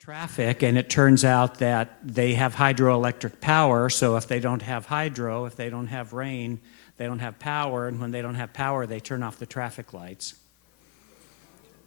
traffic, and it turns out that they have hydroelectric power, so if they don't have hydro, if they don't have rain, they don't have power, and when they don't have power, they turn off the traffic lights.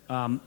And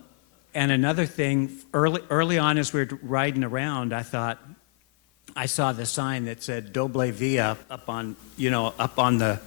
another thing, early on as we were riding around, I thought, I saw the sign that said Doble Via up on the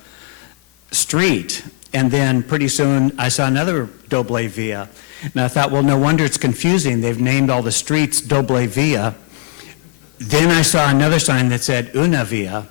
street. And then pretty soon I saw another Doble Via. And I thought, well, no wonder it's confusing. They've named all the streets Doble Via. Then I saw another sign that said Una Via.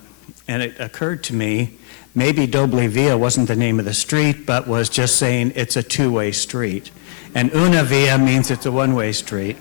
And it occurred to me, maybe Doble Via wasn't the name of the street, but was just saying it's a two-way street. And Una Via means it's a one-way street.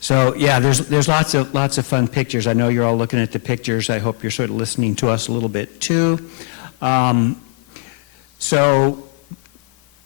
So yeah, there's lots of fun pictures. I know you're all looking at the pictures. I hope you're sort of listening to us a little bit too. So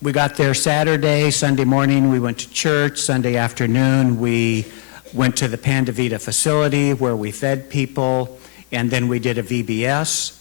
we got there Saturday, Sunday morning we went to church. Sunday afternoon we went to the Panda Vida facility where we fed people, and then we did a VBS.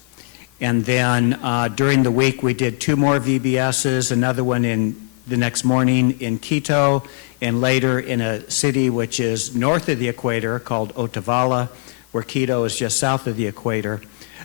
And then during the week we did 2 more VBSs, another one in the next morning in Quito, and later in a city which is north of the equator called Otavalo, where Quito is just south of the equator.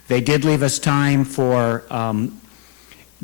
They did leave us time for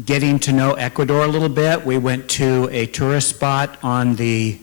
getting to know Ecuador a little bit. We went to a tourist spot on the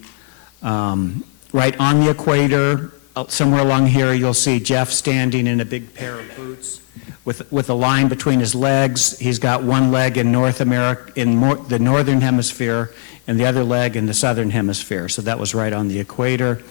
right on the equator. Somewhere along here you'll see Jeff standing in a big pair of boots with a line between his legs. He's got one leg in North America, the northern hemisphere, and the other leg in the southern hemisphere. So that was right on the equator.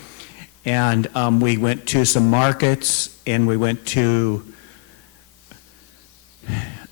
And we went to some markets, and we went to,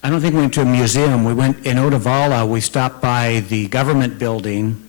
I don't think we went to a museum. We went in Otavalo. We stopped by the government building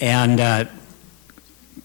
and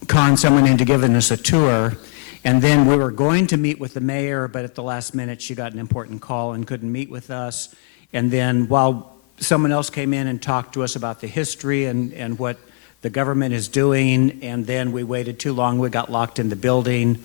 conned someone into giving us a tour. And then we were going to meet with the mayor, but at the last minute she got an important call and couldn't meet with us. And then while someone else came in and talked to us about the history and what the government is doing, and then we waited too long, we got locked in the building.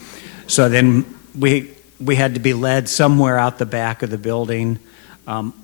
So then we had to be led somewhere out the back of the building.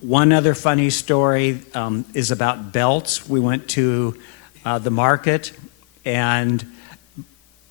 One other funny story is about belts. We went to the market, and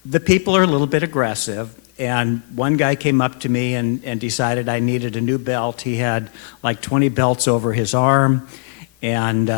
the people are a little bit aggressive, and one guy came up to me and decided I needed a new belt. He had like 20 belts over his arm, and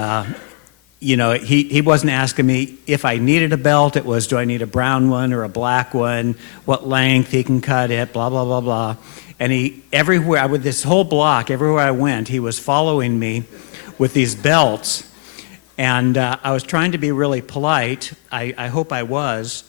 he wasn't asking me if I needed a belt. It was, do I need a brown one or a black one, what length, he can cut it, blah, blah, blah, blah. And everywhere, with this whole block, everywhere I went, he was following me with these belts, and I was trying to be really polite. I hope I was.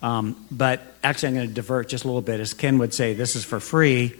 But actually I'm going to divert just a little bit. As Ken would say, this is for free.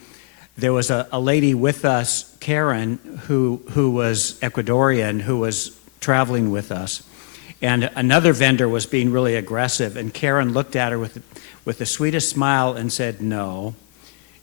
There was a lady with us, Karen, who was Ecuadorian, who was traveling with us. And another vendor was being really aggressive, and Karen looked at her with the sweetest smile and said no,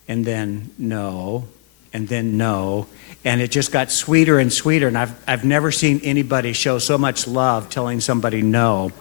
and then no, and then no. And it just got sweeter and sweeter, and I've never seen anybody show so much love telling somebody no.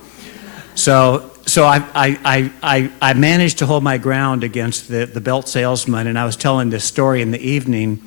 So I managed to hold my ground against the belt salesman, and I was telling this story in the evening,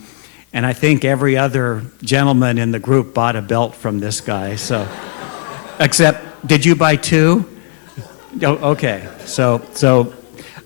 and I think every other gentleman in the group bought a belt from this guy. So, except, did you buy 2? Oh, okay. So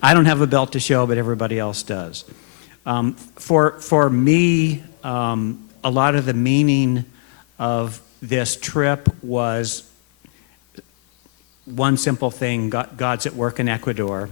I don't have a belt to show, but everybody else does. For me, a lot of the meaning of this trip was one simple thing: God's at work in Ecuador.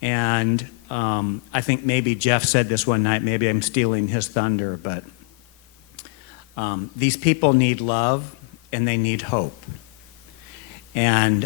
And I think maybe Jeff said this one night, maybe I'm stealing his thunder, but these people need love and they need hope. And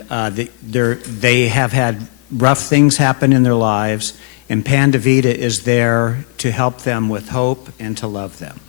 they have had rough things happen in their lives, and Panda Vida is there to help them with hope and to love them.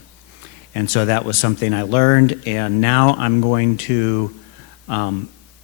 And so that was something I learned, and now I'm going to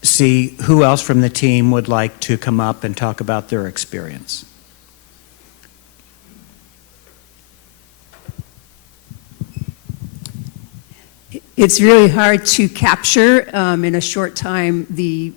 see who else from the team would like to come up and talk about their experience. It's really hard to capture in a short time the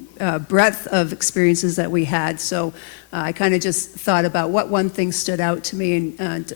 breadth of experiences that we had. So I kind of just thought about what one thing stood out to me. And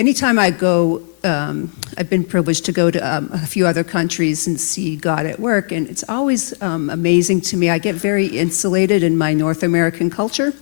anytime I go, I've been privileged to go to a few other countries and see God at work, and it's always amazing to me. I get very insulated in my North American culture,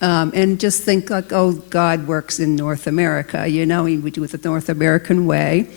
and just think like, oh, God works in North America. You know, we do it the North American way.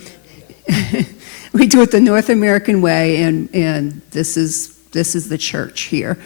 We do it the North American way, and this is the church here.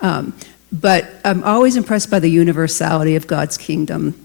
But I'm always impressed by the universality of God's kingdom.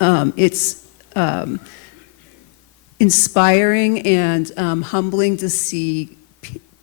It's inspiring and humbling to see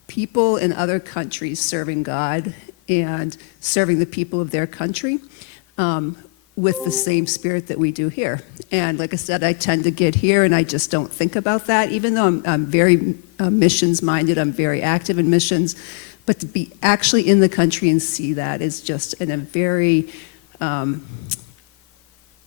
people in other countries serving God and serving the people of their country with the same spirit that we do here. And like I said, I tend to get here and I just don't think about that, even though I'm very missions-minded, I'm very active in missions. But to be actually in the country and see that is just a very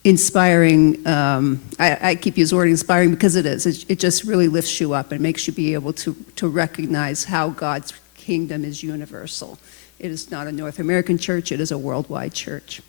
inspiring, I keep using the word inspiring because it is. It just really lifts you up and makes you be able to recognize how God's kingdom is universal. It is not a North American church, it is a worldwide church.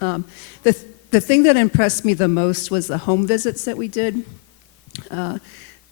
The thing that impressed me the most was the home visits that we did.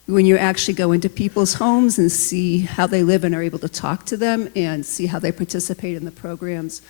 When you actually go into people's homes and see how they live and are able to talk to them and see how they participate in the programs.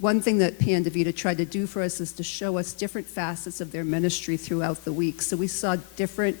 One thing that Vida tried to do for us is to show us different facets of their ministry throughout the week. So we saw different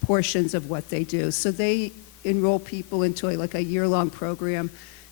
portions of what they do. So they enroll people into a year-long program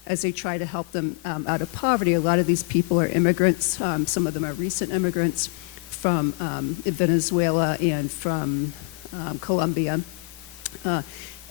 as they try to help them out of poverty. A lot of these people are immigrants. Some of them are recent immigrants from Venezuela and from Colombia.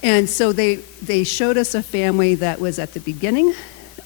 And so they showed us a family that was at the beginning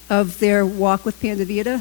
of their walk with Vida.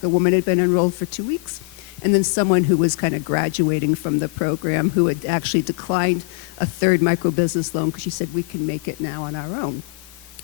The woman had been enrolled for 2 weeks, and then someone who was kind of graduating from the program who had actually declined a third microbusiness loan because she said, we can make it now on our own.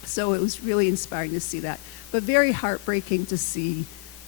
So it was really inspiring to see that, but very heartbreaking to see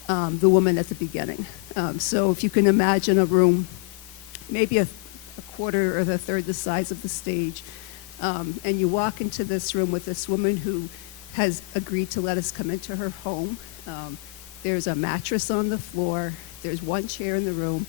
the woman at the beginning. So if you can imagine a room, maybe a quarter or a third the size of the stage, and you walk into this room with this woman who has agreed to let us come into her home. There's a mattress on the floor. There's one chair in the room.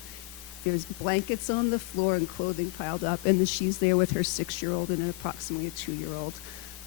There's blankets on the floor and clothing piled up, and then she's there with her 6-year-old and approximately a 2-year-old.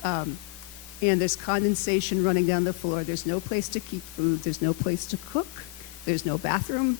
And there's condensation running down the floor. There's no place to keep food. There's no place to cook. There's no bathroom.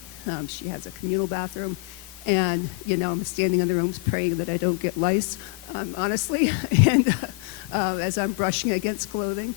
She has a communal bathroom. And, I'm standing in the rooms praying that I don't get lice, honestly, and as I'm brushing against clothing.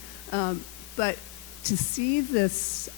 But to see this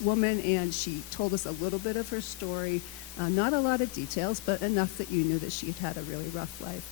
woman, and she told us a little bit of her story, not a lot of details, but enough that you knew that she had had a really rough life.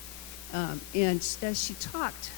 And as she talked,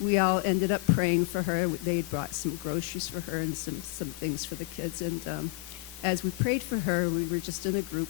we all ended up praying for her. They had brought some groceries for her and some things for the kids. And as we prayed for her, we were just in a group,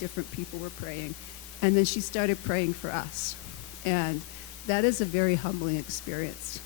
different people were praying. And then she started praying for us. And that is a very humbling experience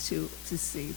to see.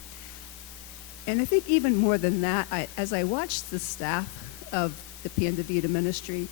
And I think even more than that, as I watched the staff of the Vida ministry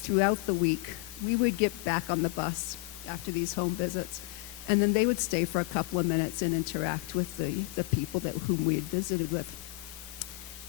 throughout the week, we would get back on the bus after these home visits, and then they would stay for a couple of minutes and interact with the people whom we had visited with.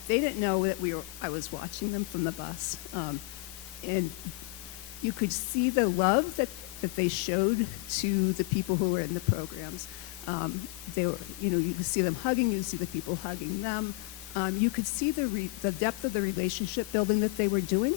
They didn't know that I was watching them from the bus, and you could see the love that they showed to the people who were in the programs. They were, you could see them hugging, you could see the people hugging them. You could see the depth of the relationship building that they were doing.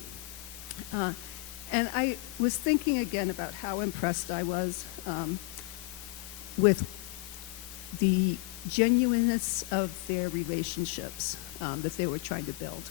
And I was thinking again about how impressed I was with the genuineness of their relationships that they were trying to build.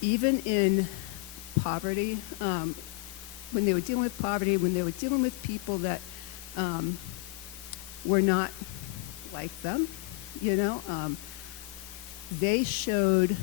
Even in poverty, when they were dealing with poverty, when they were dealing with people that were not like them, they showed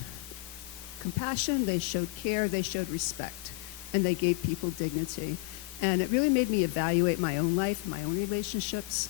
compassion, they showed care, they showed respect, and they gave people dignity. And it really made me evaluate my own life, my own relationships,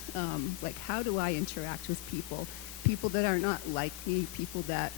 like how do I interact with people that are not like me, people that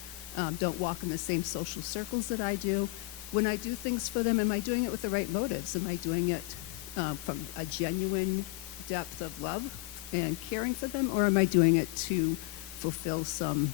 don't walk in the same social circles that I do. When I do things for them, am I doing it with the right motives? Am I doing it from a genuine depth of love and caring for them, or am I doing it to fulfill some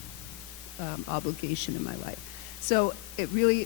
obligation in my life? So it really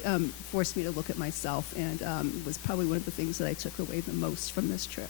forced me to look at myself, and was probably one of the things that I took away the most from this trip.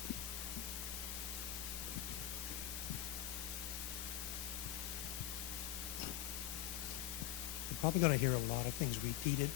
You're probably going to hear a lot of things repeated.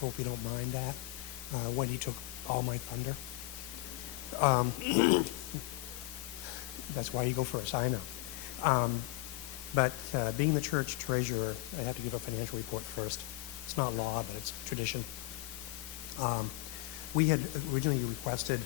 Hope you don't mind that. Wendy took all my thunder. That's why you go first, I know. But being the church treasurer, I have to give a financial report first. It's not law, but it's tradition. We had originally requested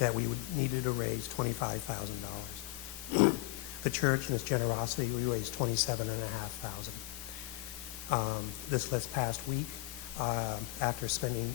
that we needed to raise $25,000. The church, in its generosity, we raised $27,500. This past week, after spending,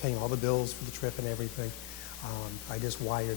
paying all the bills for the trip and everything, I just wired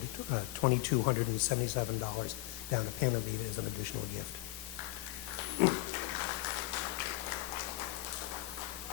$2,277 down to Panda Vida as an additional gift.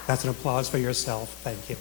That's an applause for yourself. Thank you.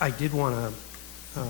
I did want to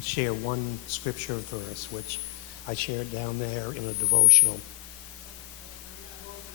share one scripture verse, which I shared down there in a devotional.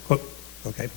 Oh, okay.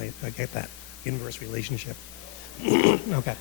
I get that. Inverse relationship. Okay.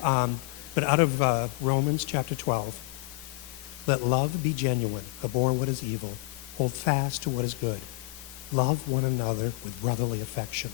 But out of Romans chapter 12, let love be genuine, abhor what is evil, hold fast to what is good. Love one another with brotherly affection.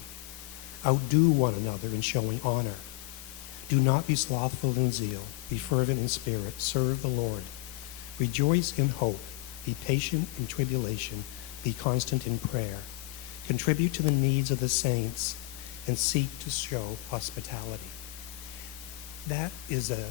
Outdo one another in showing honor. Do not be slothful in zeal. Be fervent in spirit. Serve the Lord. Rejoice in hope. Be patient in tribulation. Be constant in prayer. Contribute to the needs of the saints and seek to show hospitality. That is the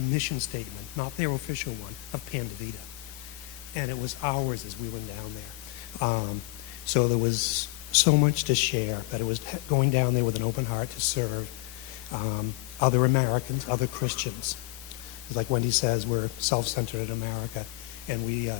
mission statement, not their official one, of Panda Vida. And it was ours as we went down there. So there was so much to share, but it was going down there with an open heart to serve other Americans, other Christians. Like Wendy says, we're self-centered in America, and we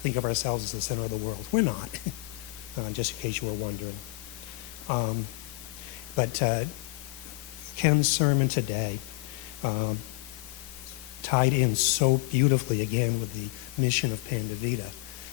think of ourselves as the center of the world. We're not, just in case you were wondering. But Ken's sermon today tied in so beautifully, again, with the mission of Panda Vida.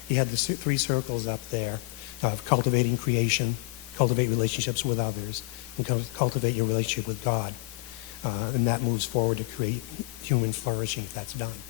He had the three circles up there of cultivating creation, cultivate relationships with others, and cultivate your relationship with God. And that moves forward to create human flourishing if that's done.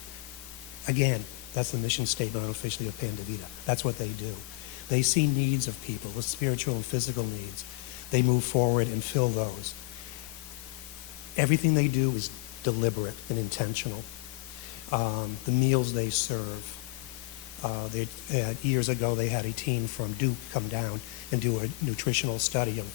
Again, that's the mission statement unofficially of Panda Vida. That's what they do. They see needs of people, with spiritual and physical needs. They move forward and fill those. Everything they do is deliberate and intentional. The meals they serve. Years ago, they had a team from Duke come down and do a nutritional study of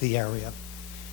the area,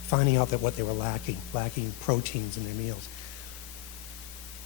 finding out that what they were lacking proteins in their meals.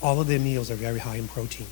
All of their meals are very high in protein,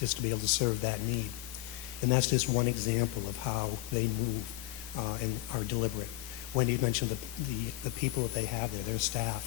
just to be able to serve that need. And that's just one example of how they move and are deliberate. Wendy mentioned the people that they have there, their staff.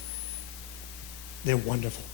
They're wonderful.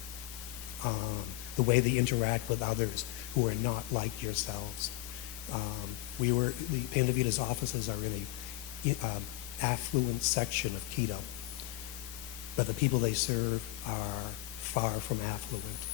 The way they interact with others who are not like yourselves. The Panda Vida's offices are in a affluent section of Quito, but the people they serve are far from affluent.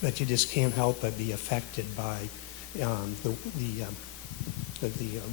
But you just can't help but be affected by the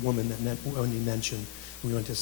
woman that Wendy mentioned. We went to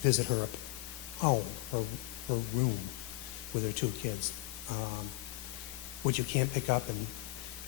visit her home, her room with her two kids, which you can't pick up, and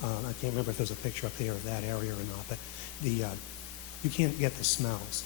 I can't remember if there's a picture up there of that area or not, but you can't get the smells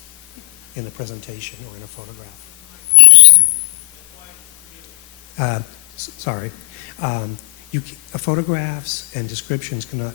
in a presentation or in a photograph. Sorry. Photographs and descriptions cannot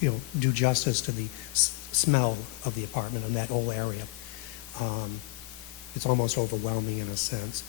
do justice to the smell of the apartment in that whole area. It's almost overwhelming in a sense.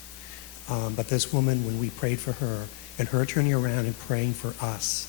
But this woman, when we prayed for her, and her turning around and praying for us,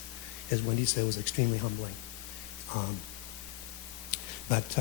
as Wendy said, was extremely humbling. But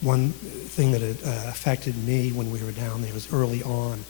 one thing that affected me when we were down there was early on.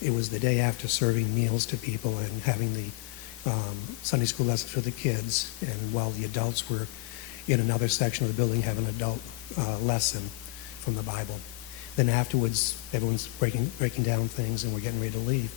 It was the day after serving meals to people and having the Sunday school lesson for the kids, and while the adults were in another section of the building having an adult lesson from the Bible. Then afterwards, everyone's breaking down things and we're getting ready to leave.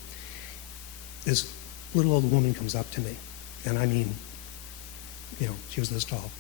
This little old woman comes up to me, and I mean, she was this tall,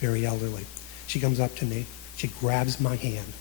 very elderly. She comes up to me, she grabs my hand,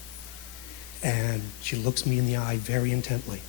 and she looks me in the eye very intently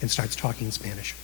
and starts talking in Spanish.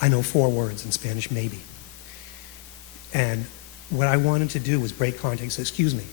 I know 4 words in Spanish, maybe. And what I wanted to do was break contact. Say, excuse me,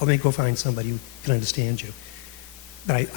I'll go find somebody who can understand you. But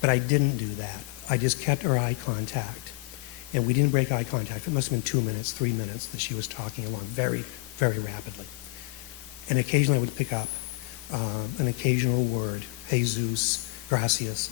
but I didn't do that. I just kept our eye contact. And we didn't break eye contact. It must have been 2 minutes, 3 minutes that she was talking along very, very rapidly. And occasionally I would pick up an occasional word, Jesus, gracias.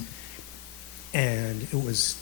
And it was,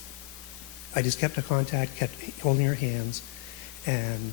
I just kept a contact, kept holding her hands, and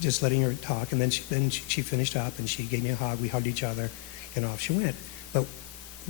just letting her talk. And then she finished up, and she gave me a hug. We hugged each other, and off she went. But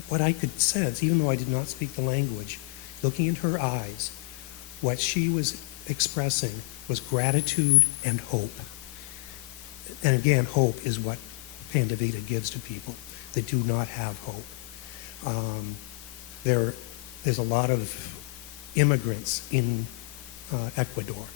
what I could sense, even though I did not speak the language, looking in her eyes, what she was expressing was gratitude and hope. And again, hope is what Panda Vida gives to people that do not have hope. There's a lot of immigrants in Ecuador,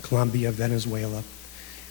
Colombia, Venezuela,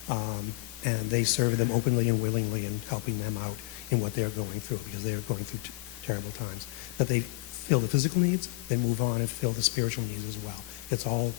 and they serve them openly and willingly in helping them out in what they're going through, because they're going through terrible times. But they fill the physical needs, then move on and fill the spiritual needs as well. It's all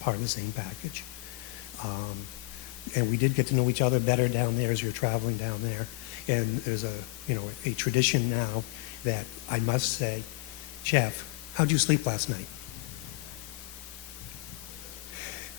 part of the same package. And we did get to know each other better down there as you're traveling down there. And there's a tradition now that I must say, Chef, how'd you sleep last night?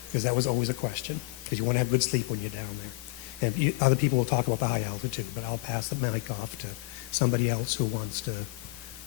Because that was always a question, because you want to have good sleep when you're down there. And other people will talk about the high altitude, but I'll pass the mic off to somebody else who wants to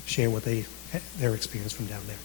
share what their experience from down there.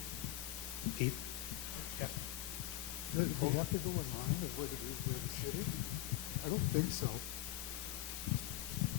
Pete? Yeah. Do we have to go in line of where the city? I don't think so.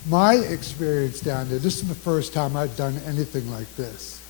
My experience down there, this is the first time I'd done anything like this.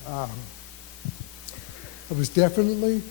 It was definitely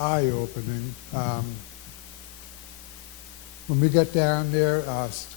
eye-opening. When we got down there,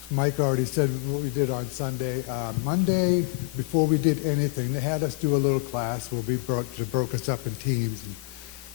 Mike already said what we did on Sunday. Monday, before we did anything, they had us do a little class where they broke us up in teams and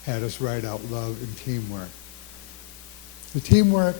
had us write out love and teamwork. The teamwork,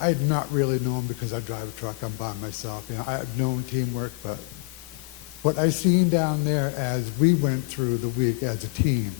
I had not really known because I drive a truck, I'm by myself. I had known teamwork, but what I seen down there as we went through the week as a team,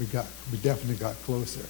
we definitely got closer.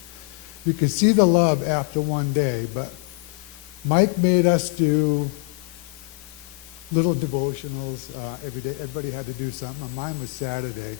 You could see the love after one day, but Mike made us do little devotionals every day. Everybody had to do something. Mine was Saturday.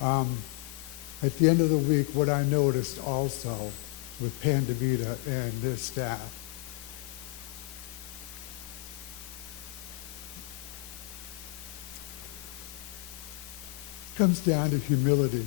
At the end of the week, what I noticed also with Panda Vida and their staff, comes down to humility.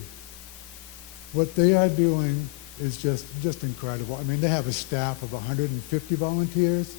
What they are doing is just incredible. I mean, they have a staff of 150 volunteers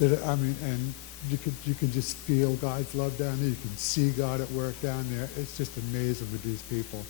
and you can just feel God's love down there. You can see God at work down there. It's just amazing with these people.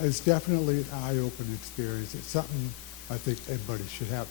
It's definitely an eye-opening experience. It's something I think everybody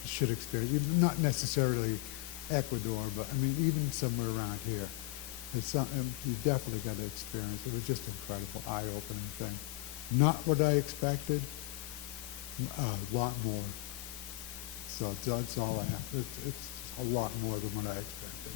should experience. Even not necessarily Ecuador, but I mean even somewhere around here. It's something you definitely got to experience. It was just an incredible, eye-opening thing. Not what I expected. A lot more. So that's all I have. It's a lot more than what I expected.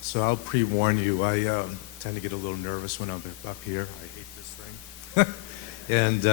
So I'll pre-warn you, I tend to get a little nervous when I'm up here. I hate this thing. And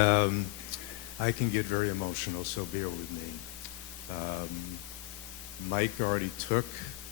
I can get very emotional, so bear with me. Mike already took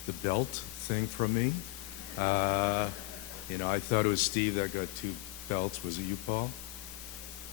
the belt thing from me. I thought it was Steve that got 2 belts. Was it you, Paul?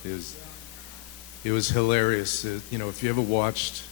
It was hilarious. If you ever watched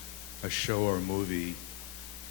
a show or a movie,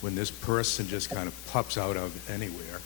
when this person just kind of pops out of anywhere,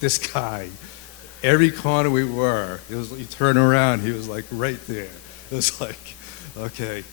this guy, every corner we were, you turn around, he was like right there. It was like, okay,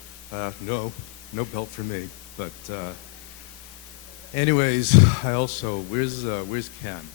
no belt for me. But anyways, I also, where's Ken?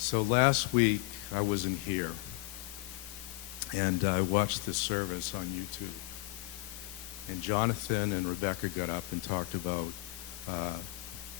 So last week I wasn't here, and I watched this service on YouTube. And Jonathan and Rebecca got up and talked about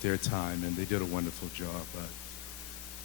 their time, and they did a wonderful job. But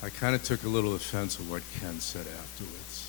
I kind of took a little offense at what Ken said afterwards.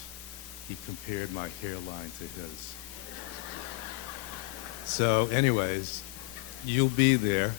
He compared my hairline to his. So anyways, you'll be there.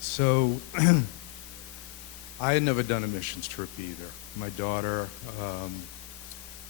So I had never done a missions trip either. My daughter,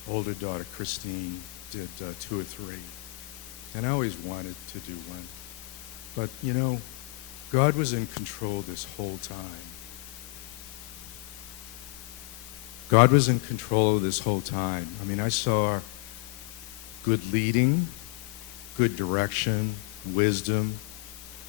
older daughter, Christine, did 2 or 3. And I always wanted to do one. But, you know, God was in control this whole time. God was in control of this whole time. I mean, I saw good leading, good direction, wisdom,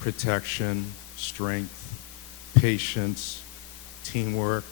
protection, strength, patience, teamwork,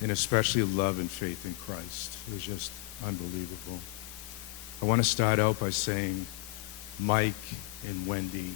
and especially love and faith in Christ. It was just unbelievable. I want to start out by saying Mike and Wendy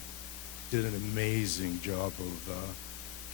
did an amazing job of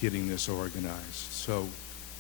getting this organized. So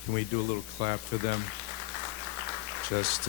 can we do a little clap for them? Just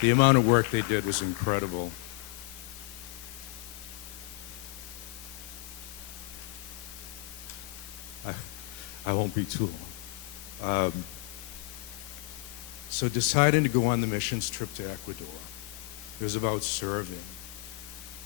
the amount of work they did was incredible. I won't be too long. So deciding to go on the missions trip to Ecuador, it was about serving.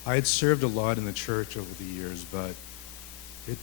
I had served a lot in the church over the years, but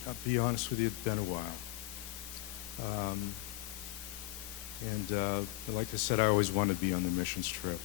I'll be honest with you, it's been a while. Like I said, I always wanted to be on the missions trip.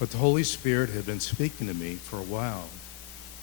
But the Holy Spirit had been speaking to me for a while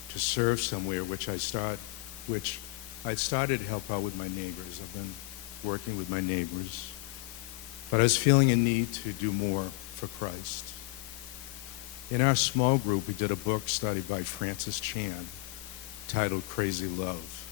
to serve somewhere, which I'd started to help out with my neighbors. I've been working with my neighbors. But I was feeling a need to do more for Christ. In our small group, we did a book study by Francis Chan titled Crazy Love.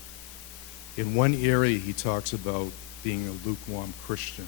In one area, he talks about being a lukewarm Christian,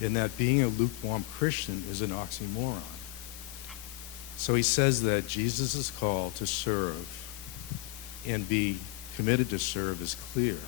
in that being a lukewarm Christian is an oxymoron. So he says that Jesus' call to serve and be committed to serve is clear.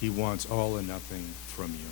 He wants all or nothing from you.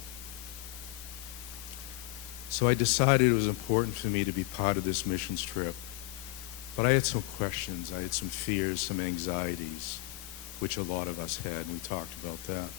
So I decided it was important for me to be part of this missions trip. But I had some questions, I had some fears, some anxieties, which a lot of us had, and we talked about that.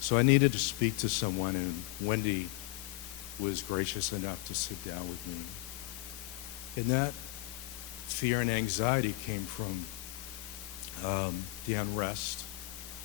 So I needed to speak to someone, and Wendy was gracious enough to sit down with me. And that fear and anxiety came from the unrest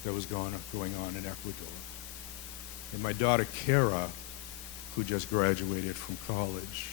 that was going on in Ecuador. And my daughter, Kara, who just graduated from college,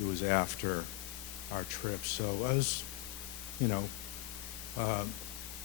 it was after our trip. So I was,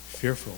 fearful.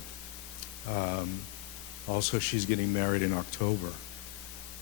Also, she's getting married in October.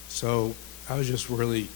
So I was just really,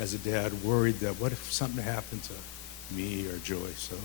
as a dad, worried that what if something happened to me or Joy? So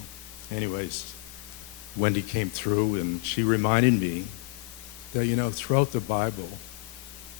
anyways, Wendy came through and she reminded me that, throughout the Bible,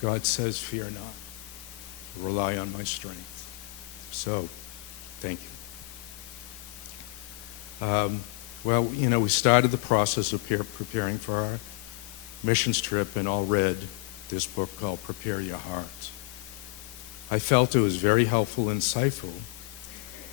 God says, fear not. Rely on my strength. So, thank you. We started the process of preparing for our missions trip and all read this book called Prepare Your Heart. I felt it was very helpful and insightful,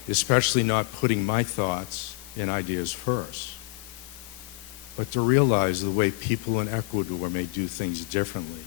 especially not putting my thoughts and ideas first, but to realize the way people in Ecuador may do things differently.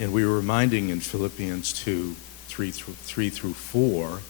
And we were reminding in Philippians 2, 3 through 4,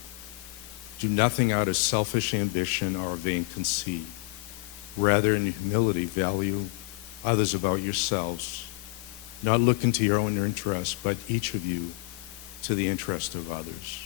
do nothing out of selfish ambition or vain conceit. Rather, in humility, value others about yourselves, not looking to your own interest, but each of you to the interest of others.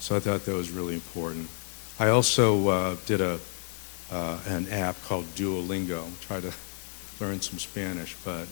So I thought that was really important. I also did an app called Duolingo, try to learn some Spanish, but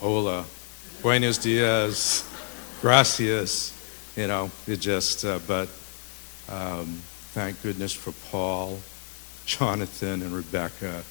hola, buenos dias, gracias, thank goodness for Paul, Jonathan, and Rebecca,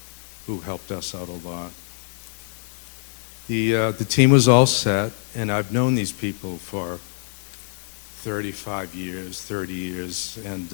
who helped us out a lot. The team was all set, and I've known these people for 35 years, 30 years, and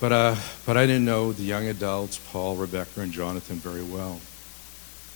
but I didn't know the young adults, Paul, Rebecca, and Jonathan, very well.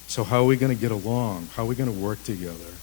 So how are we going to get along? How are we going to work together?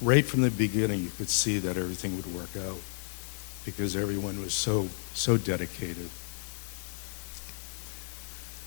Right from the beginning, you could see that everything would work out because everyone was so dedicated.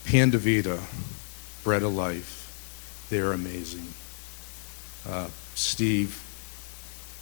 Vida, Bread of Life, they're amazing. Steve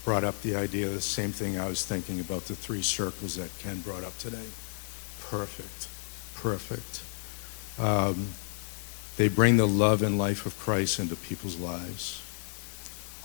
brought up the idea, the same thing I was thinking about, the 3 circles that Ken brought up today. Perfect, perfect. They bring the love and life of Christ into people's lives.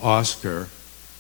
Oscar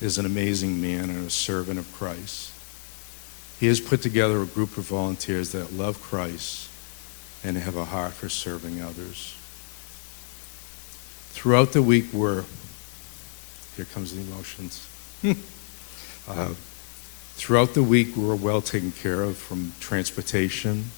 is an amazing man and a servant of Christ. He has put together a group of volunteers that love Christ and have a heart for serving others. Throughout the week, here comes the emotions. Throughout the week, we're well taken care of, from transportation,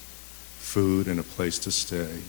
food, and a place to stay.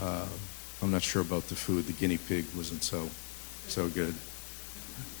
I'm not sure about the food. The guinea pig wasn't so good.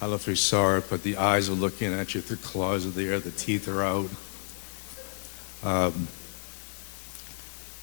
I don't know if you saw it, but the eyes are looking at you, the claws are there, the teeth are out.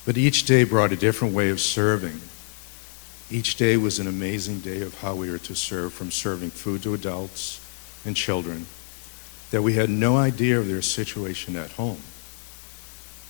But each day brought a different way of serving. Each day was an amazing day of how we were to serve, from serving food to adults and children that we had no idea of their situation at home.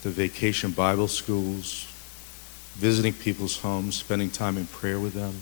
The vacation Bible schools, visiting people's homes, spending time in prayer with them,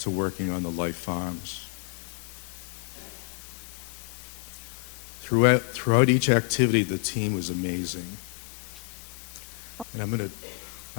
to working on the life farms. Throughout each activity, the team was amazing. And I'm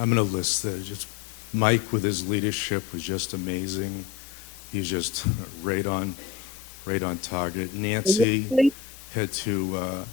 gonna list this. Just Mike, with his leadership, was just amazing. He was just right on target. Nancy had to.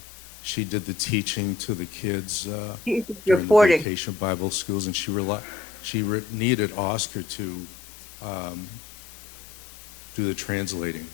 She did the teaching to the kids during the vacation Bible schools, and she needed Oscar to do the translating.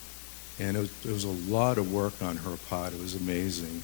And it was a lot of work on her part. It was amazing.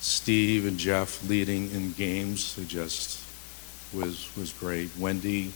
Steve and Jeff leading in games, it just was great. Wendy,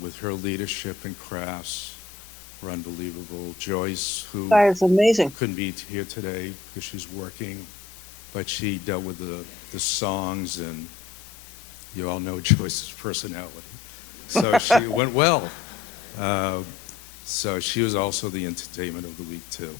with her leadership and crafts, were unbelievable. Joyce, who That is amazing. couldn't be here today because she's working, but she dealt with the songs, and you all know Joyce's personality. So she went well. So she was also the entertainment of the week, too.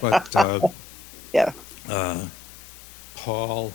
But Yeah. Paul,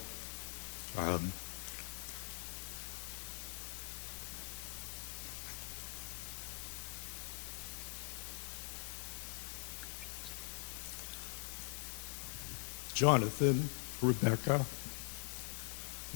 Jonathan, Rebecca,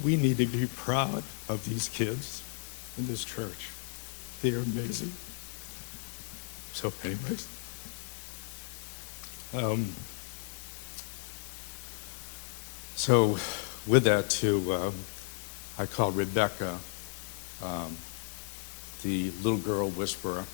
we need to be proud of these kids in this church. They are amazing. So anyways, so with that too, I call Rebecca the little girl whisperer.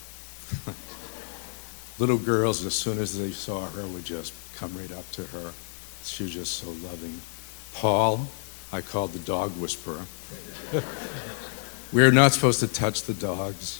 Little girls, as soon as they saw her, would just come right up to her. She was just so loving. Paul, I called the dog whisperer. We're not supposed to touch the dogs.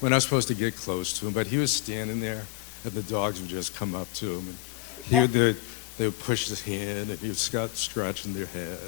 We're not supposed to get close to him, but he was standing there, and the dogs would just come up to him, and they would push his hand, and he would start scratching their head.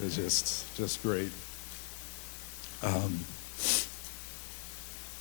It was just great.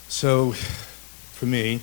So, for me,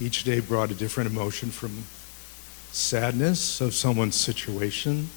each day brought a different emotion, from sadness of someone's situation,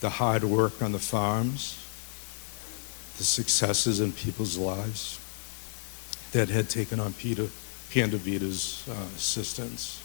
the hard work on the farms, the successes in people's lives that had taken on Panda Vida's assistance.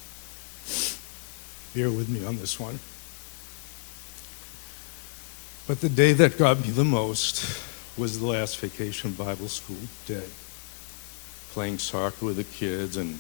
Bear with me on this one. But the day that got me the most was the last vacation Bible school day. Playing soccer with the kids and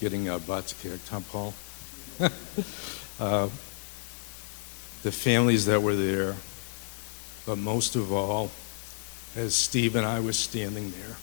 getting our butts kicked, huh, Paul? The families that were there, but most of all, as Steve and I were standing there,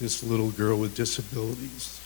this little girl with disabilities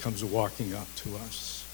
comes walking up to us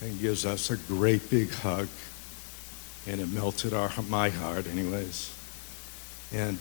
and gives us a great big hug, and it melted my heart anyways. And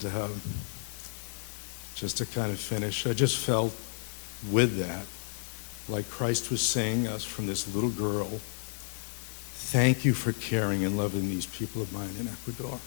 just to kind of finish, I just felt with that, like Christ was saying us from this little girl, thank you for caring and loving these people of mine in Ecuador.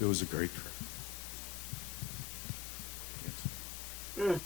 It was a great trip. Mm.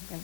I'm gonna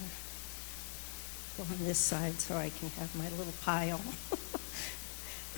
go on this this side so I can have my little pile.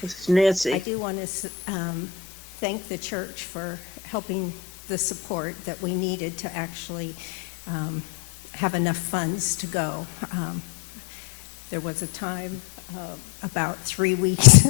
This is Nancy. I do want to thank the church for helping the support that we needed to actually have enough funds to go. There was a time about 3 weeks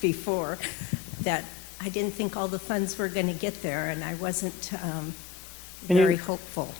before that I didn't think all the funds were going to get there, and I wasn't very hopeful.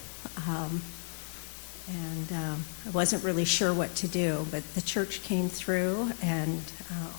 I wasn't really sure what to do, but the church came through, and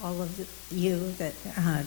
all of you that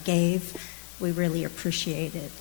gave, we really appreciate it.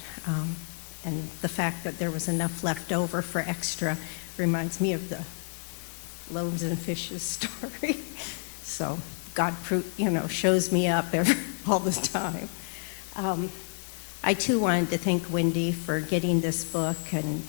And the fact that there was enough left over for extra reminds me of the loaves and fishes story. So God, shows me up all the time. I too wanted to thank Wendy for getting this book and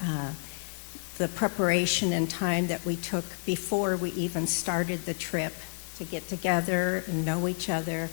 the preparation and time that we took before we even started the trip to get together and know each other.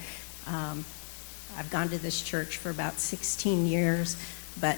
I've gone to this church for about 16 years, but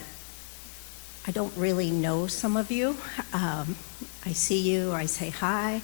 I don't really know some of you. I see you, I say hi,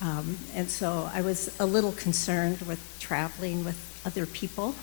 and so I was a little concerned with traveling with other people,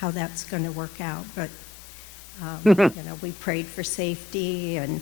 how that's going to work out, but we prayed for safety and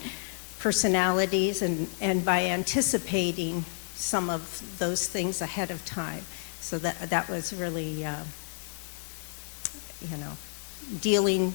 personalities, and by anticipating some of those things ahead of time, so that was really, dealing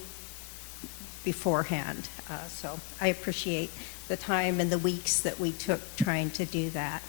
beforehand. So I appreciate the time and the weeks that we took trying to do that.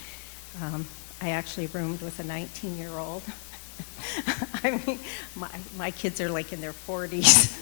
I actually roomed with a 19-year-old. I mean, my kids are like in their 40s.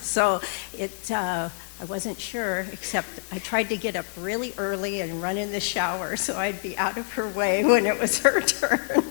So I wasn't sure, except I tried to get up really early and run in the shower so I'd be out of her way when it was her turn.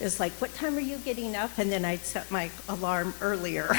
It's like, what time are you getting up? And then I'd set my alarm earlier.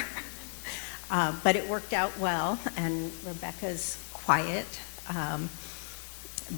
But it worked out well, and Rebecca's quiet.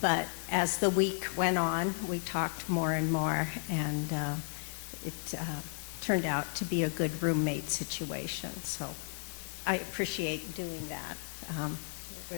But as the week went on, we talked more and more, and it turned out to be a good roommate situation. So I appreciate doing that.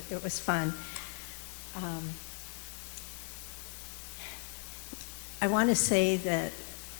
It was fun. I want to say that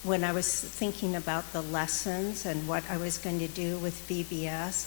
when I was thinking about the lessons and what I was going to do with VBS,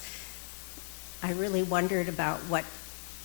I really wondered about what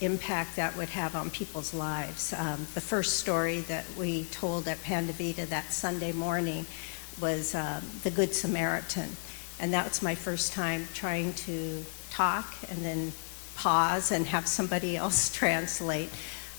impact that would have on people's lives. The first story that we told at Panda Vida that Sunday morning was the Good Samaritan. And that was my first time trying to talk and then pause and have somebody else translate.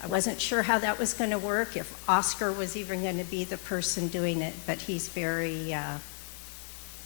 I wasn't sure how that was going to work, if Oscar was even going to be the person doing it, but he's very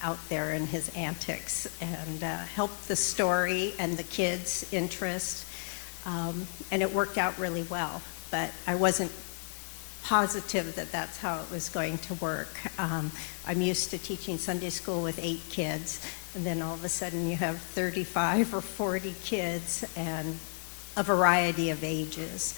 out there in his antics and helped the story and the kids' interest. And it worked out really well, but I wasn't positive that that's how it was going to work. I'm used to teaching Sunday school with 8 kids, and then all of a sudden you have 35 or 40 kids and a variety of ages.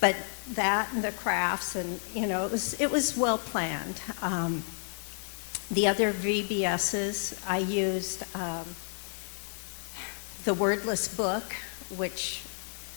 But that and the crafts, and it was well planned. The other VBSs, I used the Wordless Book, which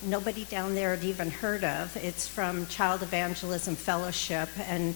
nobody down there had even heard of. It's from Child Evangelism Fellowship, and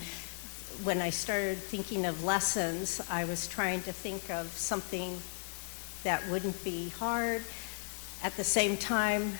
when I started thinking of lessons, I was trying to think of something that wouldn't be hard. At the same time,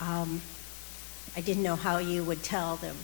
I didn't know how you would tell them,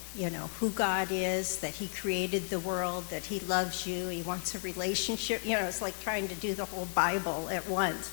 who God is, that he created the world, that he loves you, he wants a relationship. It's like trying to do the whole Bible at once.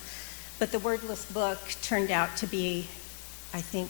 But the Wordless Book turned out to be, I think,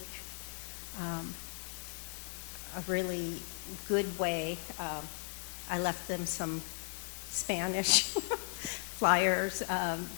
a really good way. I left them some Spanish flyers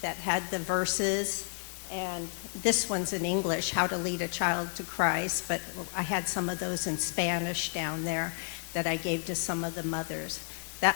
that had the verses, and this one's in English, How to Lead a Child to Christ, but I had some of those in Spanish down there that I gave to some of the mothers. That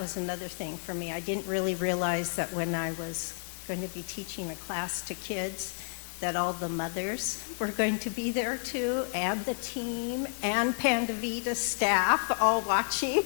was another thing for me. I didn't really realize that when I was going to be teaching a class to kids, that all the mothers were going to be there too, and the team, and Panda Vida staff all watching.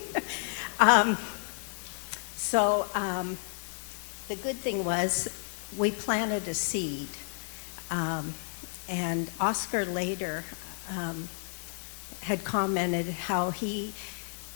The good thing was we planted a seed. And Oscar later had commented how he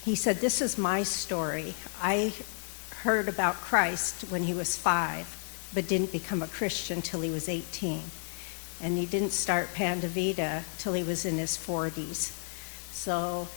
he said, "This is my story. I heard about Christ when he was 5, but didn't become a Christian till he was 18. And he didn't start Panda Vida till he was in his 40s. So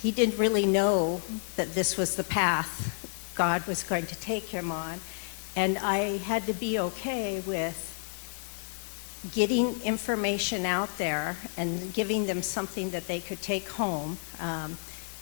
he didn't really know that this was the path God was going to take him on. And I had to be okay with getting information out there and giving them something that they could take home.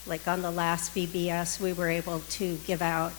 Like on the last VBS, we were able to give out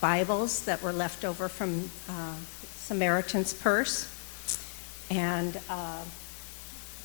Bibles that were left over from Samaritan's Purse. And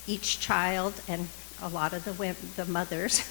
each child, and a lot of the mothers,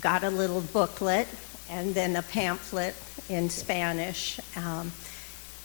got a little booklet and then a pamphlet in Spanish.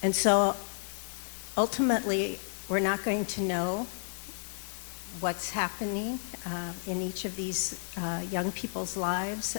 And so ultimately, we're not going to know what's happening in each of these young people's lives,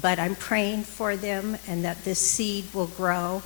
but I'm praying for them and that this seed will grow.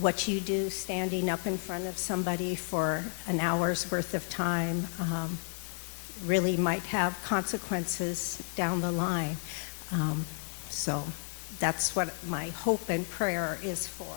What you do standing up in front of somebody for an hour's worth of time really might have consequences down the line. So that's what my hope and prayer is for.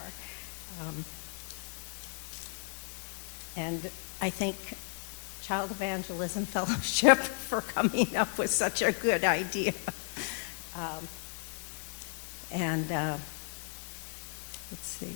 And I thank Child Evangelism Fellowship for coming up with such a good idea. Let's see.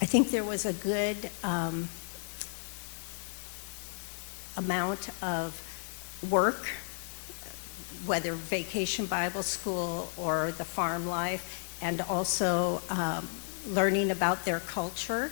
I think there was a good amount of work, whether Vacation Bible School or the farm life, and also learning about their culture.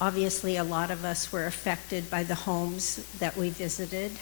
Obviously, a lot of us were affected by the homes that we visited,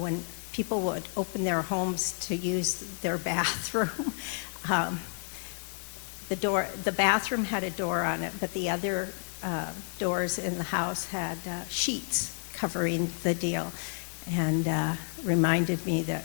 when people would open their homes to use their bathroom, the bathroom had a door on it, but the other doors in the house had sheets covering the deal, and reminded me that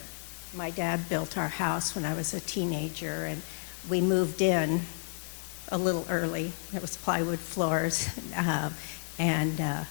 my dad built our house when I was a teenager, and we moved in a little early. It was plywood floors, and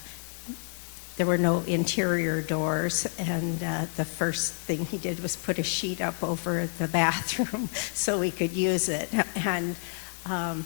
there were no interior doors, and the first thing he did was put a sheet up over the bathroom so we could use it. And I'm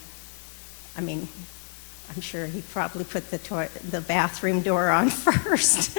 sure he probably put the bathroom door on first,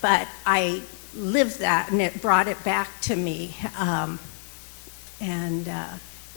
but I lived that, and it brought it back to me.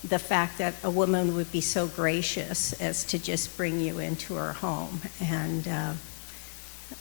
The fact that a woman would be so gracious as to just bring you into her home. And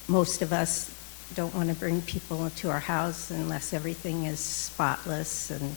most of us don't want to bring people into our house unless everything is spotless and,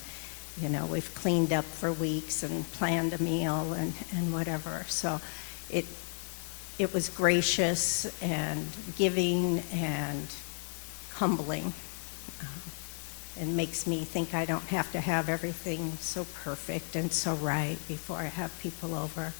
we've cleaned up for weeks and planned a meal and whatever. So it was gracious and giving and humbling. It makes me think I don't have to have everything so perfect and so right before I have people over.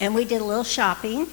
And we did a little shopping.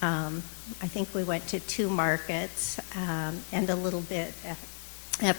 I think we went to 2 markets and a little bit at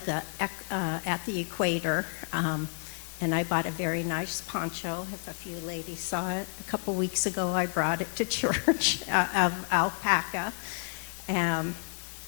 the equator. And I bought a very nice poncho, if a few ladies saw it. A couple weeks ago, I brought it to church of alpaca.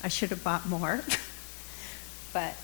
I should have bought more. But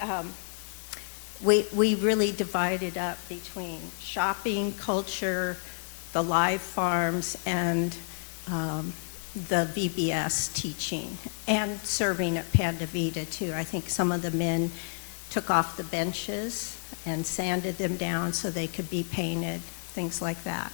we really divided up between shopping, culture, the live farms, and the VBS teaching, and serving at Panda Vida too. I think some of the men took off the benches and sanded them down so they could be painted, things like that.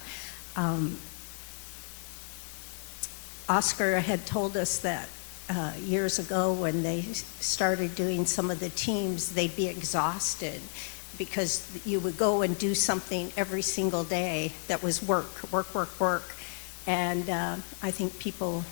Oscar had told us that years ago when they started doing some of the teams, they'd be exhausted because you would go and do something every single day that was work. And I think people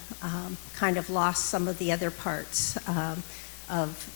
kind of lost some of the other parts of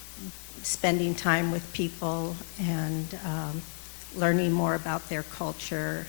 spending time with people and learning more about their culture,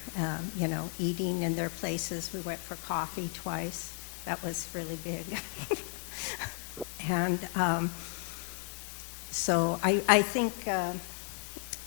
eating in their places. We went for coffee twice. That was really big. And so I think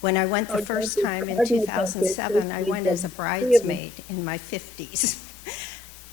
When I went the Oh, first don't time be in sorry about 2007, this. I went as a Three of them. bridesmaid in my 50s,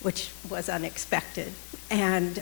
which was unexpected. And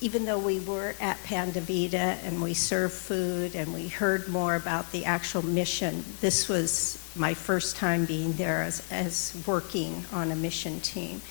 even though we were at Panda Vida and we served food and we heard more about the actual mission, this was my first time being there as working on a mission team.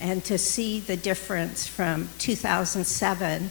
And to see the difference from 2007,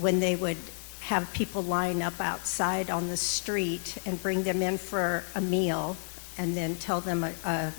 when they would have people line up outside on the street and bring them in for a meal and then tell them a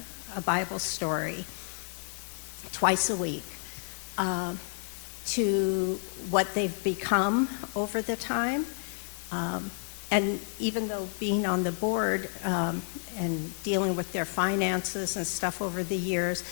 Bible story twice a week, to what they've become over the time. And even though being on the board and dealing with their finances and stuff over the years,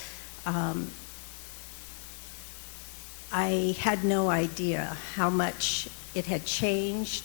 I had no idea how much it had changed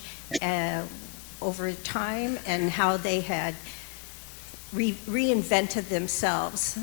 over time and how they had reinvented themselves.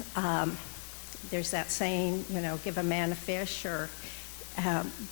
There's that saying, give a man a fish,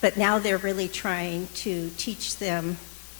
but now they're really trying to teach them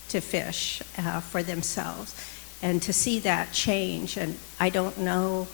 to fish for themselves. And to see that change, and I don't know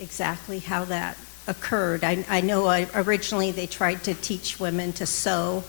exactly how that occurred. I know originally they tried to teach women to sew,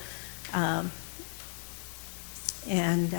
and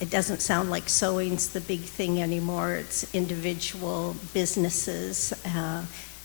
it doesn't sound like sewing's the big thing anymore. It's individual businesses,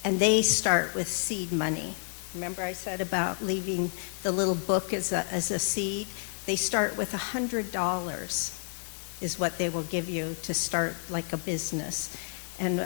and they start with seed money. Remember I said about leaving the little book as a seed? They start with $100 is what they will give you to start like a business. And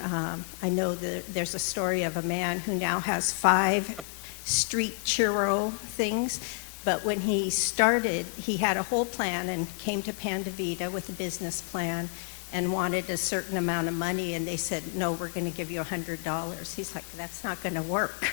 I know that there's a story of a man who now has 5 street churro things. But when he started, he had a whole plan and came to Panda Vida with a business plan and wanted a certain amount of money. And they said, no, we're going to give you $100. He's like, that's not going to work.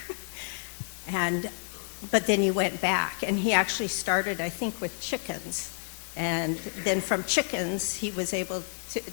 But then he went back, and he actually started, I think, with chickens. And then from chickens, he was able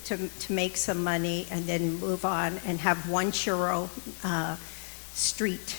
to make some money and then move on and have one churro street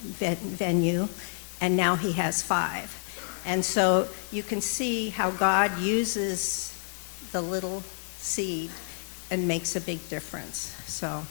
venue, and now he has 5. And so you can see how God uses the little seed and makes a big difference. So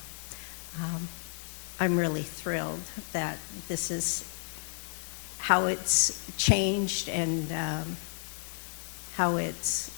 I'm really thrilled that this is how it's changed and how it's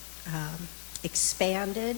expanded.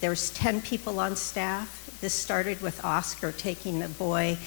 There's 10 people on staff. This started with Oscar taking a boy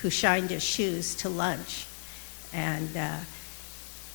who shined his shoes to lunch. And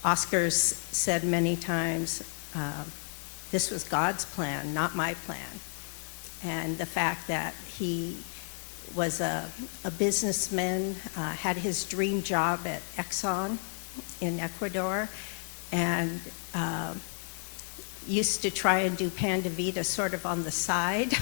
Oscar's said many times, this was God's plan, not my plan. And the fact that he was a businessman, had his dream job at Exxon in Ecuador, and used to try and do Panda Vida sort of on the side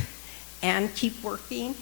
and keep working.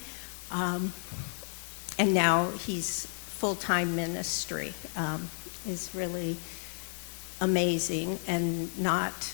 And now he's full-time ministry, is really amazing and not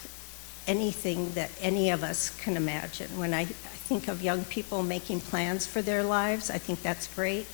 anything that any of us can imagine. When I think of young people making plans for their lives, I think that's great.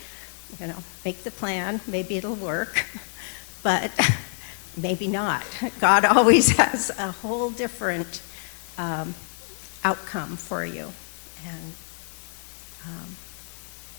Make the plan, maybe it'll work, but maybe not. God always has a whole different outcome for you. And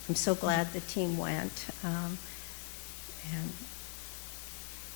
I'm so glad the team went. And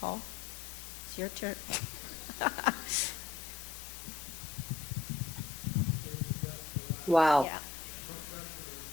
Paul, it's your turn. Wow. Yeah.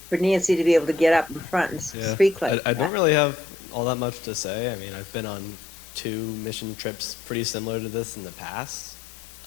For Nancy to be able to get up in front and Yeah. speak like I that. don't really have all that much to say. I mean, I've been on 2 mission trips pretty similar to this in the past.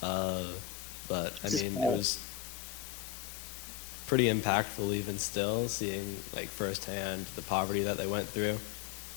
But I mean, it was pretty impactful even still, seeing like firsthand the poverty that they went through.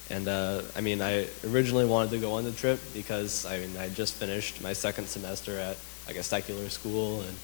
And I mean, I originally wanted to go on the trip because I just finished my 2nd semester at like a secular school and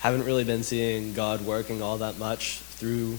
haven't really been seeing God working all that much through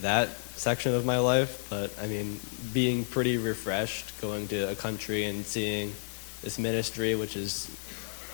that section of my life. But I mean, being pretty refreshed going to a country and seeing this ministry, which is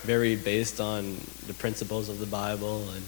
very based on the principles of the Bible, and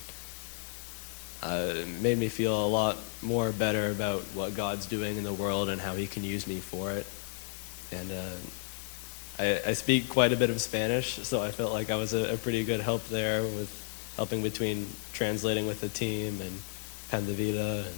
it made me feel a lot more better about what God's doing in the world and how he can use me for it. And I speak quite a bit of Spanish, so I felt like I was a pretty good help there with helping between translating with the team and Pan de Vida. And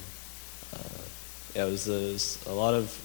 yeah, it was a lot of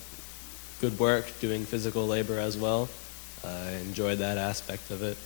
good work doing physical labor as well. I enjoyed that aspect of it.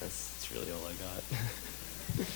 That's really all I got.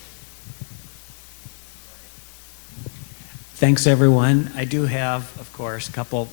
Thanks, everyone. I do have, of course, a couple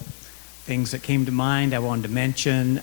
things that came to mind I wanted to mention.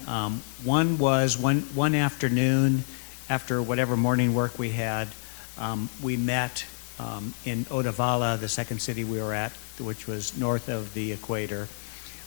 One was one afternoon, after whatever morning work we had, we met in Otavala, the second city we were at, which was north of the equator.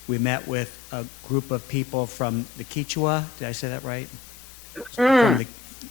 We met with a group of people from the Quechua. Did I say that right?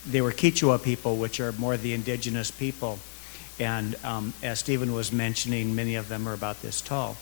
They were Quechua people, which are more the indigenous people. And as Stephen was mentioning, many of them are about this tall.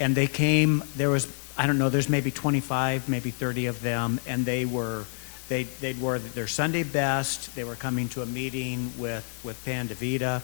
And they came, there was, I don't know, there's maybe 25, maybe 30 of them, and they'd wore their Sunday best. They were coming to a meeting with Pan de Vida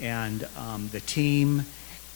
and the team.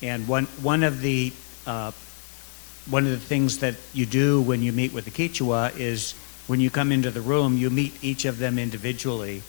And one of the things that you do when you meet with the Quechua is when you come into the room, you meet each of them individually.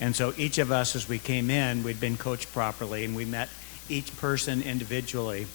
And so each of us, as we came in, we'd been coached properly, and we met each person individually.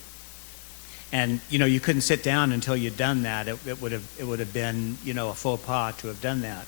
And you couldn't sit down until you'd done that. It would have been a faux pas to have done that.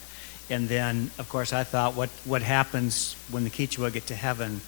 And then, of course, I thought, what happens when the Quechua get to heaven?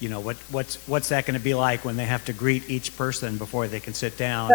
What's that going to be like when they have to greet each person before they can sit down?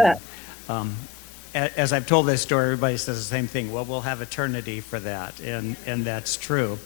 As I've told this story, everybody says the same thing. Well, we'll have eternity for that, and that's true.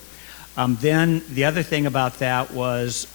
Then the other thing about that was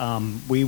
we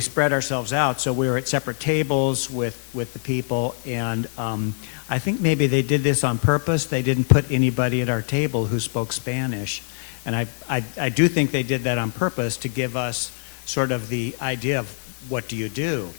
spread ourselves out, so we were at separate tables with the people, and I think maybe they did this on purpose. They didn't put anybody at our table who spoke Spanish, and I do think they did that on purpose to give us sort of the idea of what do you do.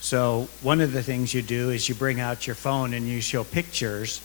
So one of the things you do is you bring out your phone and you show pictures.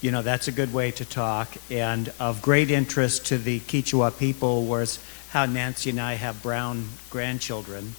That's a good way to talk. And of great interest to the Quechua people was how Nancy and I have brown grandchildren,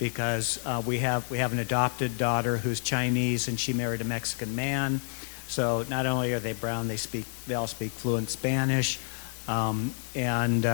because we have an adopted daughter who's Chinese, and she married a Mexican man. So not only are they brown, they all speak fluent Spanish. And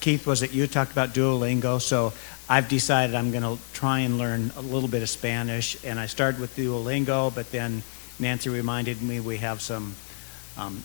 Keith, was it you talked about Duolingo? So I've decided I'm going to try and learn a little bit of Spanish, and I started with Duolingo, but then Nancy reminded me we have some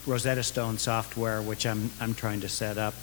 Rosetta Stone software, which I'm trying to set up.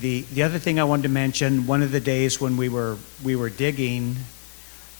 The other thing I wanted to mention, one of the days when we were digging,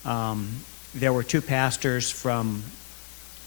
there were two pastors from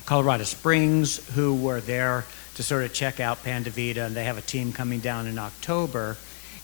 Colorado Springs who were there to sort of check out Pan de Vida, and they have a team coming down in October,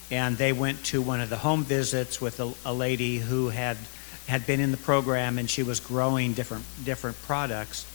and they went to one of the home visits with a lady who had been in the program, and she was growing different products.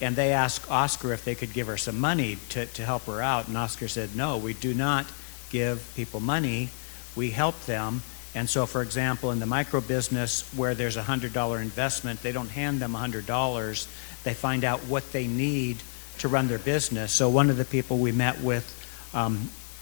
And they asked Oscar if they could give her some money to help her out. And Oscar said, no, we do not give people money. We help them. And so, for example, in the micro business where there's a $100 investment, they don't hand them $100. They find out what they need to run their business. So one of the people we met with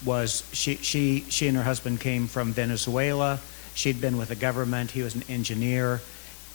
was she and her husband came from Venezuela. She'd been with the government. He was an engineer.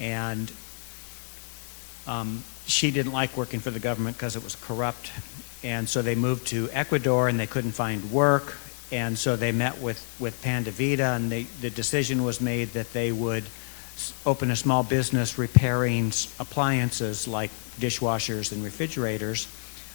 And she didn't like working for the government because it was corrupt, and so they moved to Ecuador, and they couldn't find work, and so they met with Pan de Vida, and the decision was made that they would open a small business repairing appliances like dishwashers and refrigerators.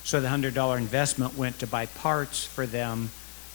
So the $100 investment went to buy parts for them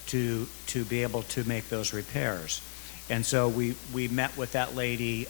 to be able to make those repairs. And so we met with that lady,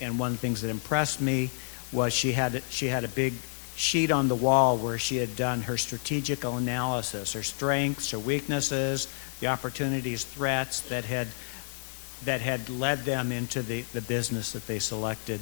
and one of the things that impressed me was she had a big sheet on the wall where she had done her strategical analysis, her strengths, her weaknesses, the opportunities, threats that had led them into the business that they selected.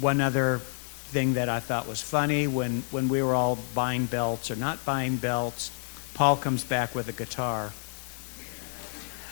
One other thing that I thought was funny, when we were all buying belts or not buying belts, Paul comes back with a guitar.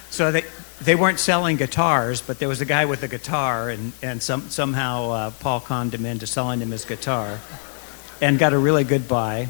So they weren't selling guitars, but there was a guy with a guitar, and somehow Paul conned him into selling him his guitar and got a really good buy.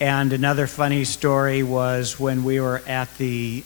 And another funny story was when we were at the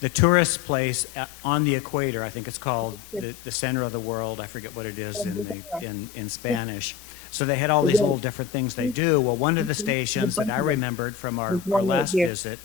the tourist place on the equator. I think it's called the center of the world. I forget what it is in Spanish. So they had all these little different things they do. Well, one of the stations that I remembered from our last visit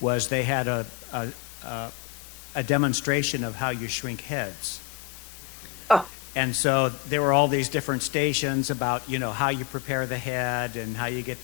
was they had a demonstration of how you shrink heads. Oh. And so there were all these different stations about, how you prepare the head and how you get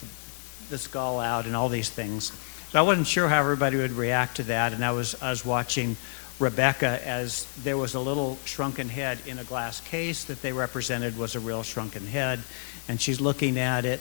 the skull out and all these things. So I wasn't sure how everybody would react to that, and I was watching Rebecca as there was a little shrunken head in a glass case that they represented was a real shrunken head, and she's looking at it,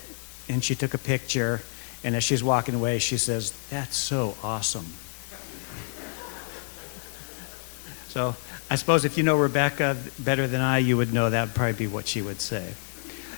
and she took a picture, and as she's walking away, she says, "That's so awesome." So I suppose if you know Rebecca better than I, you would know that would probably be what she would say.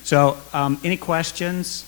So any questions?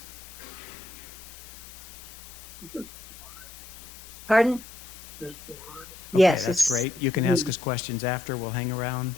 Pardon? Okay, Yes. that's great. You can ask us questions after. We'll hang around.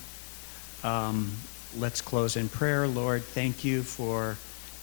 Let's close in prayer. Lord, thank you for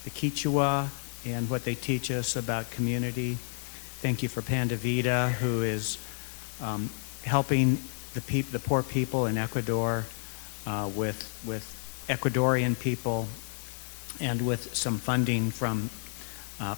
the Quechua and what they teach us about community. Thank you for Panda Vida, who is helping the poor people in Ecuador with Ecuadorian people and with some funding from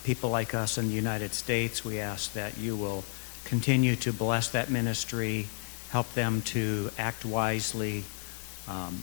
people like us in the United States. We ask that you will continue to bless that ministry, help them to act wisely,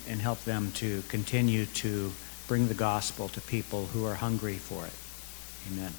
and help them to continue to bring the gospel to people who are hungry for it. Amen.